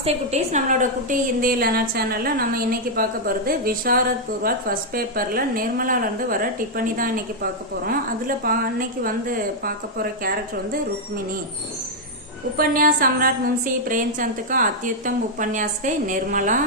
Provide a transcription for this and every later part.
நமஸ்தே குட்டீஸ், நம்மளோட குட்டி ஹிந்தி லேர்னர் சேனல்ல நம்ம இன்னைக்கு பார்க்க போறது விஷாரத் பூர்வக் ஃபர்ஸ்ட் பேப்பர்ல நிர்மலால இருந்து வர டிப்பனி தான் இன்னைக்கு பார்க்க போறோம். அதுல இன்னைக்கு பார்க்க போற கேரக்டர் रुक्मिणी। उपन्यास सम्राट मुंशी प्रेमचंद का अत्युत्तम उपन्यास है निर्मला।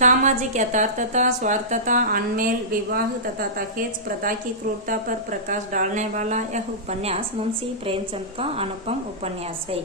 सामाजिक यथार्थता, स्वार्थता, अनमेल, विवाह तथा दहेज प्रथा की क्रूरता पर प्रकाश डालने वाला यह उपन्यास मुंशी प्रेमचंद का अनुपम उपन्यास है।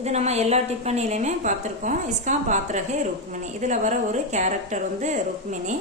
இது நம்ம எல்லா டிப்பனிலையுமே பார்த்திருக்கோம். इसका पात्र है रुक्मिणी। இதுல வர ஒரு கேரக்டர் रुक्मिणी।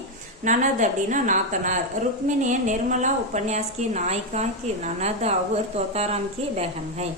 ननद அப்படினா நாத்தனார்। रुक्मिणी निर्मला उपन्यास की नायिका की ननद और तोताराम की बहन है।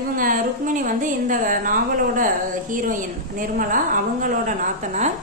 இவங்க रुक्मिणी இந்த நாவலோட ஹீரோயின் நிர்மலா, அவங்களோட நாத்தனார்,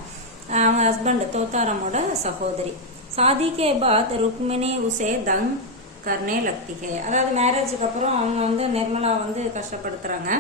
அவங்க ஹஸ்பண்ட் தோத்தாராமோட சகோதரி। शादी के बाद रुक्मिणी उसे दंग करने लगती है। அதாவது மேரேஜுக்கு அப்புறம் அவங்க நிர்மலா கஷ்டப்படுத்துறாங்க।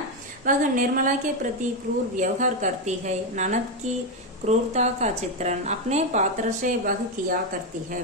वह निर्मला के प्रति क्रूर व्यवहार करती है। ननद की क्रूरता का चित्रण अपने पात्र से वह किया करती है।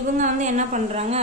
இவங்க என்ன பண்றாங்க,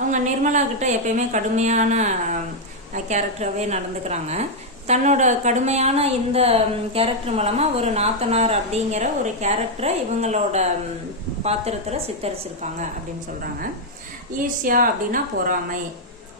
அவங்க நிர்மலா கிட்ட எப்பயுமே கடுமையான கேரக்டராகவே நடந்துக்கிறாங்க। தன்னோட கடுமையான இந்த கேரக்டர் மூலமா ஒரு நாத்தனார் அப்படிங்கிற ஒரு கேரக்டரை இவங்களோட பாத்திரத்துல சித்தரிச்சிருக்காங்க அப்படின்னு சொல்றாங்க। ஈர்ஷ்யா அப்படின்னா பொறாமை।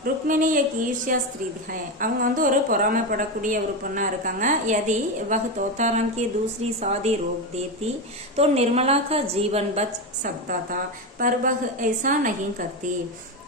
रुक्मिणी एक ईर्ष्या स्त्री है। அவங்க ஒரு பொறாமைப்படக்கூடிய ஒரு பொண்ணா இருக்காங்க। यदि वह तोताराम की दूसरी शादी रोक देती तो निर्मला का जीवन बच सकता था, पर वह ऐसा नहीं करती।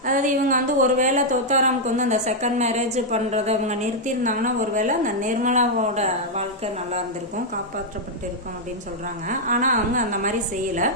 அதாவது இவங்க ஒருவேளை தோத்தாராமுக்கு அந்த செகண்ட் மேரேஜ் பண்றதை இவங்க நிறுத்தி இருந்தாங்கன்னா ஒருவேளை அந்த நிர்மலாவோட வாழ்க்கை நல்லா இருந்திருக்கும், காப்பாற்றப்பட்டு இருக்கும் அப்படின்னு சொல்றாங்க। ஆனா அவங்க அந்த மாதிரி செய்யல।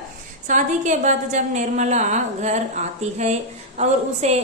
शादी के बाद जब निर्मला घर आती है और उसे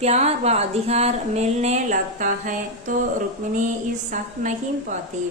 प्यार व अधिकार मिलने लगता है तो रुक्मिणी इस हक नहीं पाती।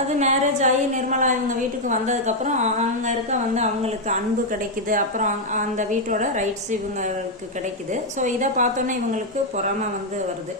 அது மேரேஜ் ஆகி நிர்மலா இவங்க வீட்டுக்கு வந்ததுக்கு அப்புறம் அங்க இருக்க அவங்களுக்கு அன்பு கிடைக்குது, அப்புறம் அந்த வீட்டோட ரைட்ஸ் இவங்களுக்கு கிடைக்குது। ஸோ இதை பார்த்தோன்னே இவங்களுக்கு பொறாமை வருது।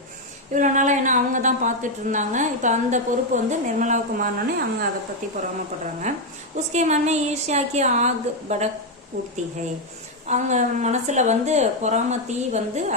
இவ்வளோ நாளாக என்ன அவங்க தான் பார்த்துட்டு இருந்தாங்க, இப்போ அந்த பொறுப்பு நிர்மலாவுக்கு மாறினோடனே அவங்க அதை பற்றி பொறாமப்படுறாங்க। உஸ்கே மன்மே ஈர்ஷ்யாக்கி ஆக் படக் உட்தி ஹை। அவங்க மனசுல பொறாம தீ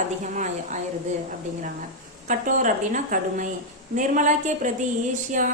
அதிகமா ஆயிருது அப்படிங்கிறாங்க। கட்டோர் அப்படின்னா கடுமை। निर्मला के प्रति ईर्ष्या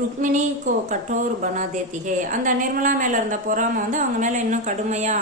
रुक्मिणी को कठोर बना देती है। அந்த நிர்மலா மேல இருந்த பொறாம அவங்க மேல இன்னும் கடுமையா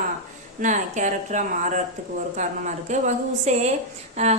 कैरेक्टर மாறறதுக்கு ஒரு காரணமா இருக்கு। वह उसे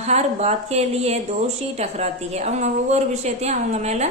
हर बात के लिए दोषी ठहराती है। அவங்க ஒவ்வொரு விஷயத்தையும் அவங்க மேல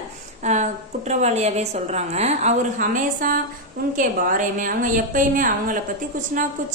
குற்றவாளியாவே சொல்றாங்க। அவர் हमेशा उनके बारे में அவங்க எப்பயுமே அவங்கள பத்தி कुछ ना कुछ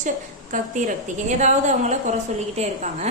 கத்தி रखती है, ஏதாவது அவங்கள குறை சொல்லிக்கிட்டே இருக்காங்க।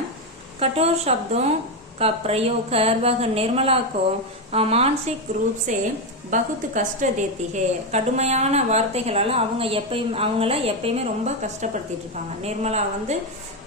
कठोर शब्दों का प्रयोग कर वह निर्मला को मानसिक रूप से बहुत कष्ट देती है। கடுமையான வார்த்தைகளால அவங்கள எப்பயுமே ரொம்ப கஷ்டப்படுத்திட்டு இருக்காங்க। நிர்மலா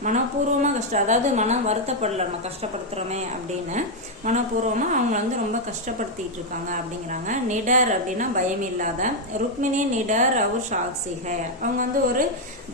மனப்பூர்வமா அதாவது மனம் வருத்தப்படல, நம்ம கஷ்டப்படுத்துறோமே அப்படின்னு மனப்பூர்வமா அவங்க ரொம்ப கஷ்டப்படுத்திட்டு இருக்காங்க அப்படிங்கிறாங்க। நிடர் அப்படின்னா பயம் இல்லாத। रुक्मिणी निडर और साहसी है। அவங்க ஒரு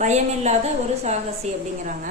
பயம் இல்லாத ஒரு சாகசி அப்படிங்கிறாங்க।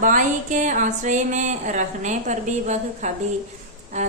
बाई के आश्रय में रहने पर भी वह कभी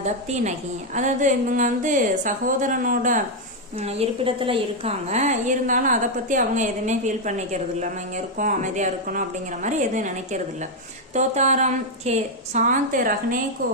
दबती नहीं। அதாவது இவங்க சகோதரனோட இருப்பிடத்துல இருக்காங்க, இருந்தாலும் அதை பத்தி அவங்க எதுவுமே ஃபீல் பண்ணிக்கிறது இல்லை। நம்ம இங்க இருக்கோம், அமைதியா இருக்கணும் அப்படிங்கிற மாதிரி எதுவும் நினைக்கிறது இல்லை। तोताराम के शांत रहने को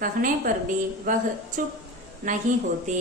कहने पर भी वह चुप नहीं होती।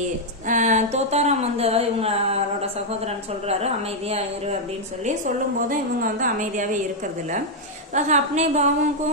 தோத்தாராம் இவங்களோட சகோதரன் சொல்றாரு அமைதியா இரு அப்படின்னு சொல்லும் போது இவங்க அமைதியாவே இருக்கிறது இல்ல। वह अपने भावों को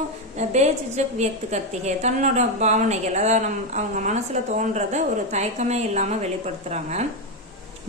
बेझिझक व्यक्त करती है। தன்னோட பாவனைகள், அதாவது அவங்க மனசுல தோன்றத ஒரு தயக்கமே இல்லாம வெளிப்படுத்துறாங்க।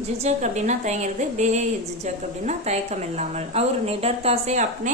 ஜிஜக் அப்படின்னா தயங்கிறது, बेझिझक அப்படின்னா தயக்கம் இல்லாமல்। அவர் निडरता से अपने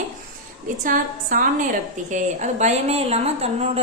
विचार सामने रखती है। அது பயமே இல்லாம தன்னோட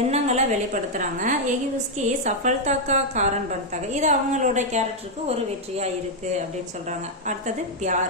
எண்ணங்களை வெளிப்படுத்துறாங்க। यही उसकी सफलता का कारण बनता है। இது அவங்களோட கேரக்டருக்கு ஒரு வெற்றியா இருக்கு அப்படின்னு சொல்றாங்க। அடுத்தது प्यार।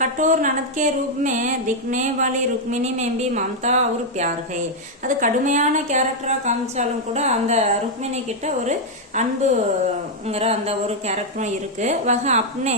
कठोर ननद के रूप में दिखने वाली रुक्मिणी में भी ममता और प्यार है। அது கடுமையான கேரக்டரா காமிச்சாலும் கூட அந்த रुक्मिणी கிட்ட ஒரு அன்புங்கிற அந்த ஒரு கேரக்டரும் இருக்கு। वह अपने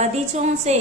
பதீஜோं से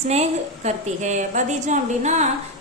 स्नेह करती है। பதீஜோं அப்படின்னா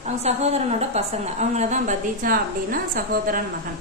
அவங்க சகோதரனோட பசங்க, அவங்களதான் பதீஜா அப்படின்னா சகோதரன் மகன்।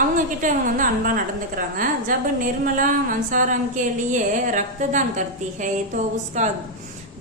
அவங்க கிட்ட இவங்க அன்பா நடந்துக்கிறாங்க। जब निर्मला मंसाराम के लिए रक्तदान करती है तो उसका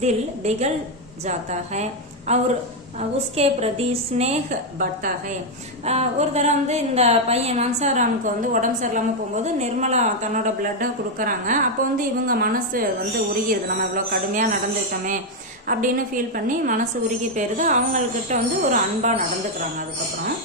दिल बिगड़ जाता है। और उसके प्रति स्नेह बढ़ता है. ஒரு தடவை வந்து இந்த பையன் மன்சாராமுக்கு வந்து உடம்பு சரியில்லாம போகும்போது நிர்மலா தன்னோட பிளட்டை கொடுக்கறாங்க. அப்போ வந்து இவங்க மனசு வந்து உருகிருது, நம்ம இவ்வளோ கடுமையா நடந்துட்டோமே அப்படின்னு ஃபீல் பண்ணி மனசு உருகி போயிருது. அவங்கக்கிட்ட வந்து ஒரு அன்பா நடந்துக்கிறாங்க. அதுக்கப்புறம்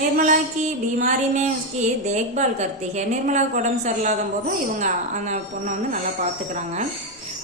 निर्मला की बीमारी में उसकी देखभाल करती है. निर्मलाவுக்கு உடம்பு சரியில்லாத போதும் இவங்க அந்த பொண்ணை வந்து நல்லா பார்த்துக்கிறாங்க.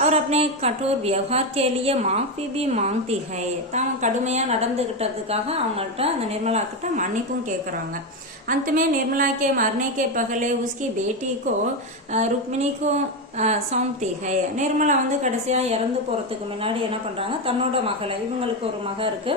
और अपने कठोर व्यवहार के लिए माफी भी मांगती है. தான் கடுமையா நடந்துகிட்டதுக்காக அவங்கள்ட்ட அந்த निर्मला கிட்ட மன்னிப்பும் கேட்குறாங்க. अंत में निर्मला के मरने के पहले उसकी बेटी को रुक्मिणी को सौंपती है. निर्मला வந்து கடைசியா இறந்து போறதுக்கு முன்னாடி என்ன பண்றாங்க, தன்னோட மகளை, இவங்களுக்கு ஒரு மக இருக்கு,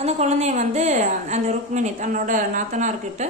அந்த குழந்தைய வந்து அந்த ருக்மிணி தன்னோட நாத்தனார்கிட்ட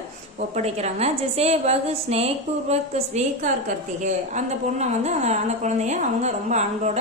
ஒப்படைக்கிறாங்க. ஜிசே வகு ஸ்னேகபூர்வக் ஸ்வீகார் கர்த்தி ஹே. அந்த பொண்ணை வந்து அந்த குழந்தைய அவங்க ரொம்ப அன்போட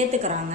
ஏத்துக்கிறாங்க.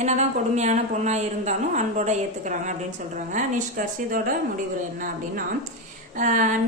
என்னதான் கொடுமையான பொண்ணா இருந்தாலும் அன்போட ஏத்துக்கிறாங்க அப்படின்னு சொல்றாங்க. நிஷ்கர்ஷிதோட முடிவு என்ன அப்படின்னா,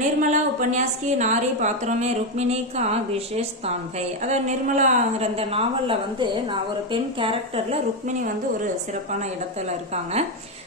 निर्मला उपन्यास की नारी पात्रों में रुक्मिणी का विशेष स्थान है. அதாவது நிர்மலாங்கிற இந்த நாவல்ல வந்து நான் ஒரு பெண் கேரக்டர்ல ருக்மிணி வந்து ஒரு சிறப்பான இடத்துல இருக்காங்க.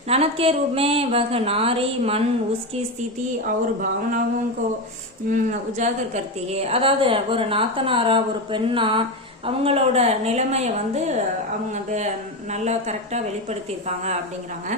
ननद के रूप में वह नारी मन उसकी स्थिति और भावनाओं को उजागर करती है. அதாவது ஒரு நாத்தனாரா ஒரு பெண்ணா அவங்களோட நிலைமையை வந்து அவங்க நல்லா கரெக்டா வெளிப்படுத்தியிருக்காங்க அப்படிங்கிறாங்க.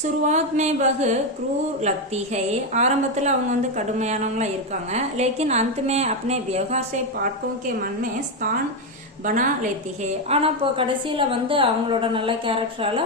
शुरुआत में वह क्रूर लगती है. ஆரம்பத்துல அவங்க வந்து கடுமையானவங்களா இருக்காங்க. लेकिन अंत में अपने व्यवहार से पाठकों के मन में स्थान बना लेती है. ஆனா இப்போ கடைசியில வந்து அவங்களோட நல்ல கேரக்டரால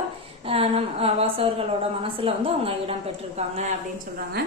வாசகர்களோட மனசுல வந்து அவங்க இடம் பெற்றிருக்காங்க அப்படின்னு சொல்றாங்க.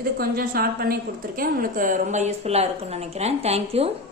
இது கொஞ்சம் ஷார்ட் பண்ணி கொடுத்துருக்கேன், உங்களுக்கு ரொம்ப யூஸ்ஃபுல்லா இருக்குன்னு நினைக்கிறேன். தேங்க்யூ.